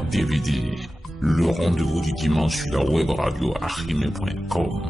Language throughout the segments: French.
RDVD, le rendez-vous du dimanche sur la web radio arrimé.com.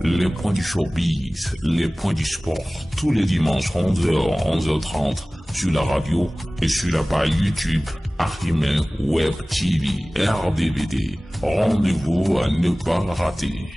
Les points du showbiz, les points du sport, tous les dimanches 11h, 11h30 sur la radio et sur la page YouTube Arrimé Web TV RDVD. Rendez-vous à ne pas rater.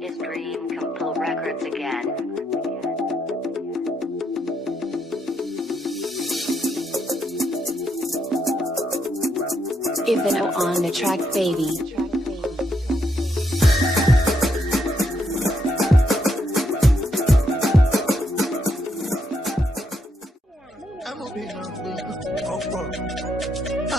His dream come pull records again. Even on the track, baby.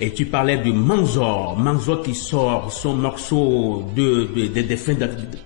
Et tu parlais de Manzor qui sort son morceau de fin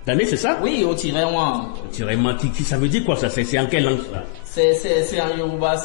d'année, c'est ça? Oui, au Tirewan. Tirewan, ça veut dire quoi ça? C'est en quelle langue ça? C'est un Yoruba,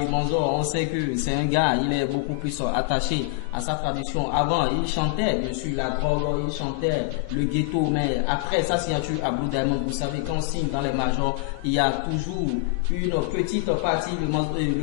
et Manzor, on sait que c'est un gars, il est beaucoup plus attaché à sa tradition. Avant, il chantait, bien sûr, la drogue, il chantait le ghetto, mais après sa signature à Blue Diamond, vous savez, quand on signe dans les majors, il y a toujours une petite partie, le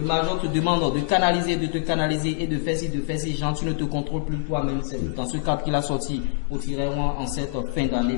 major te demande de te canaliser et de faire ci, genre, tu ne te contrôles plus toi-même. C'est dans ce cadre qu'il a sorti au Tirewan en cette fin d'année.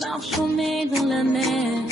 Marchons dans la mer.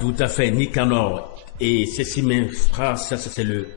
Tout à fait, Nicanor. Et ceci même phrase, ça c'est le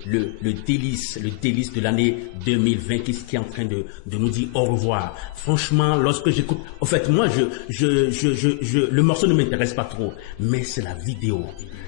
délice de l'année 2020 qui est en train de nous dire au revoir. Franchement, lorsque j'écoute, en fait, moi, le morceau ne m'intéresse pas trop, mais c'est la vidéo,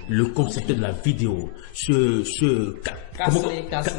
le concept de la vidéo,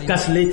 Casley,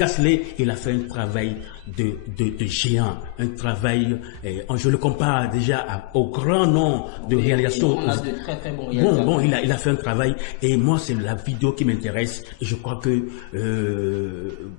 il a fait un travail de géant, un travail, je le compare déjà au grand nom de réalisation. On a de très bons bon, il a fait un travail, et moi c'est la vidéo qui m'intéresse, et je crois que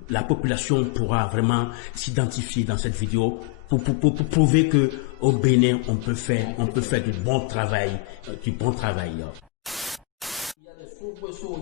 la population pourra vraiment s'identifier dans cette vidéo pour prouver que au Bénin on peut faire du bon travail. Il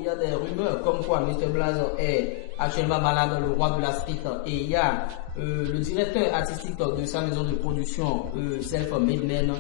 y a des rumeurs comme quoi Mr Blaze est actuellement malade, le roi de la street, et il y a le directeur artistique de sa maison de production, Self Made Man,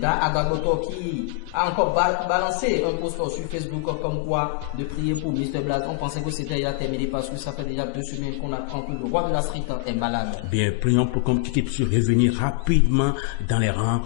Da Agagoto, qui a encore balancé un post sur Facebook comme quoi de prier pour Mr Blaze. On pensait que c'était déjà terminé parce que ça fait déjà 2 semaines qu'on apprend que le roi de la street est malade. Bien, prions pour qu'on puisse revenir rapidement dans les rangs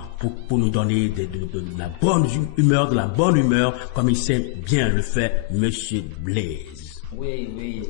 pour nous donner de la bonne humeur, comme il sait bien le faire, Monsieur Blaze. Oui.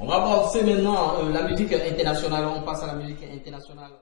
On va avancer maintenant la musique internationale. On passe à la musique internationale.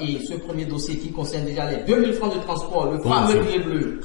Et ce premier dossier qui concerne déjà les 2000 francs de transport, le fameux billet bleu.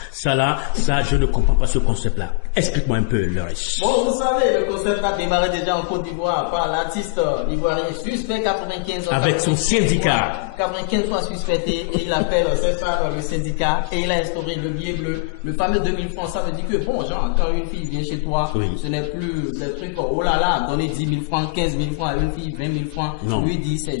Ça, je ne comprends pas ce concept-là. Explique-moi un peu le reste. Bon, vous savez, le concept a démarré déjà en Côte d'Ivoire par l'artiste ivoirien Suspect 95. Avec son syndicat. 95 fois suspecté, et il appelle ses fans le syndicat, et il a instauré le billet bleu, le fameux 2000 francs. Ça veut dire que, bon, genre, quand une fille vient chez toi, ce n'est plus des trucs, oh là là, donner 10 000 francs, 15 000 francs à une fille, 20 000 francs. Non. Lui dit, c'est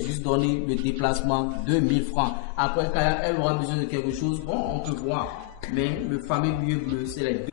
juste donner le déplacement 2000 francs. Après, quand elle aura besoin de quelque chose, bon, on peut voir. Mais le fameux billet bleu, c'est les deux.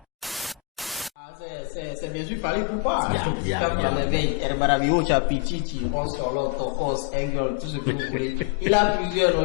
C'est bien sûr parler pour pas. Tout ce que vous voulez. Il a plusieurs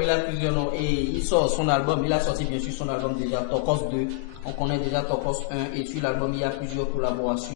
noms et il sort son album. Il a sorti bien sûr son album déjà, Tokos 2. On connaît déjà Tokos 1 et sur l'album il y a plusieurs collaborations.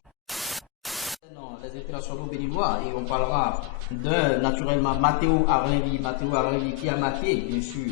Les internationaux béninois, et on parlera d'un naturellement Matteo Arlenvi qui a marqué bien sûr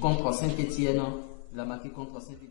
contre Saint-Etienne. Il a marqué contre Saint-Etienne.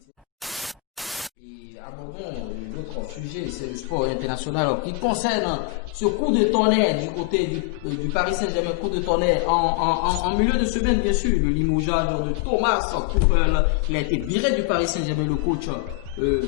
Et abordons l'autre sujet, c'est le sport international qui concerne ce coup de tonnerre du côté du Paris Saint-Germain, coup de tonnerre en milieu de semaine bien sûr, le limogeage de Thomas Tuchel. Il a été viré du Paris Saint-Germain, le coach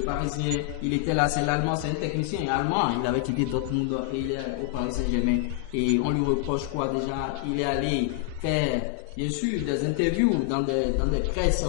parisien, il était là, c'est l'allemand, c'est un technicien allemand, il avait quitté Dortmund et il est au Paris Saint-Germain, et on lui reproche quoi déjà? Il est allé fait bien sûr des interviews dans des presses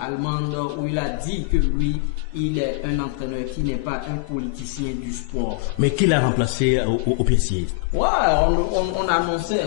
allemandes où il a dit que lui, il est un entraîneur qui n'est pas un politicien du sport. Mais qui l'a remplacé au PSG? Ouais, on annonçait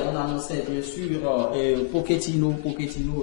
bien sûr Pochettino,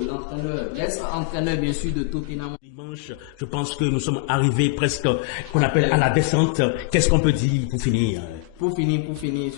l'entraîneur, l'ex-entraîneur bien sûr de Tottenham. Dimanche, je pense que nous sommes arrivés presque, qu'on appelle à la descente. Qu'est-ce qu'on peut dire pour finir? Pour finir,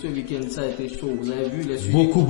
ce week-end, ça a été chaud. Vous avez vu les sujets. Beaucoup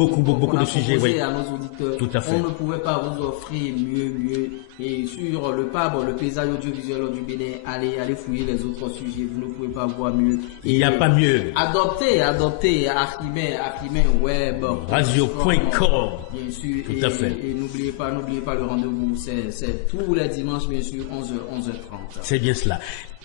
de sujets, oui. À nos auditeurs. Tout à fait. On ne pouvait pas vous offrir mieux. Et sur le PAB, le paysage audiovisuel du Bénin, allez fouiller les autres sujets. Vous ne pouvez pas voir mieux. Il n'y a pas mieux. Adoptez Afrimain Web. Radio.com. Bien sûr. Tout à fait. Et n'oubliez pas le rendez-vous. C'est tous les dimanches, bien sûr, 11h30. C'est bien cela.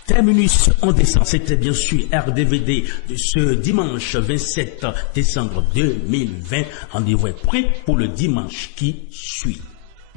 Terminus en descente, c'était bien sûr RDVD de ce dimanche 27 décembre 2020. Rendez-vous est prêt pour le dimanche qui suit.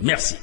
Merci.